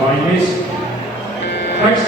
valmis, läks.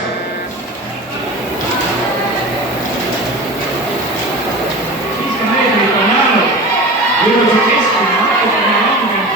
Ilusa keskmine, natukene langem.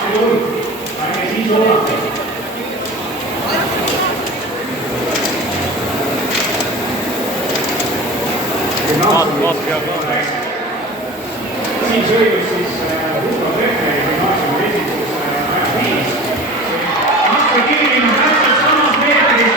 See juurde, ärge siis oodata. Siin sõidus siis Rusko Trefferi gümnaasiumi esitus aja 5. Aske Kiviline on täpselt samas meetris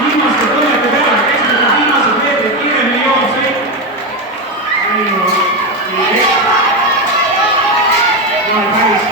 viimaste tõmmete peale, kes nüüd on viimased meetrid kiiremini joob sõit.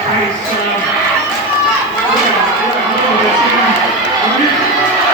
Päris aga nüüd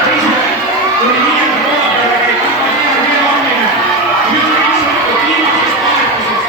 teise kuni 5. koha peale käib väga kiire lammine. Nüüd kõik sõitub viimasest vahetusest.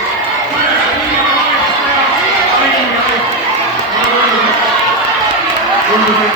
Tundub, et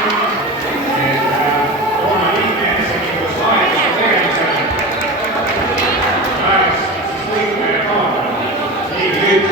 toona lihtne enesekindlus vahetuse tegemisel väärs siis võitme ja kaada. Nii, nüüd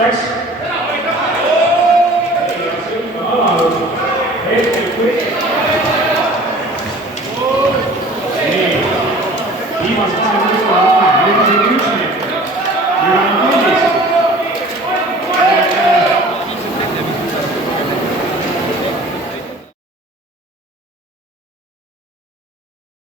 läks.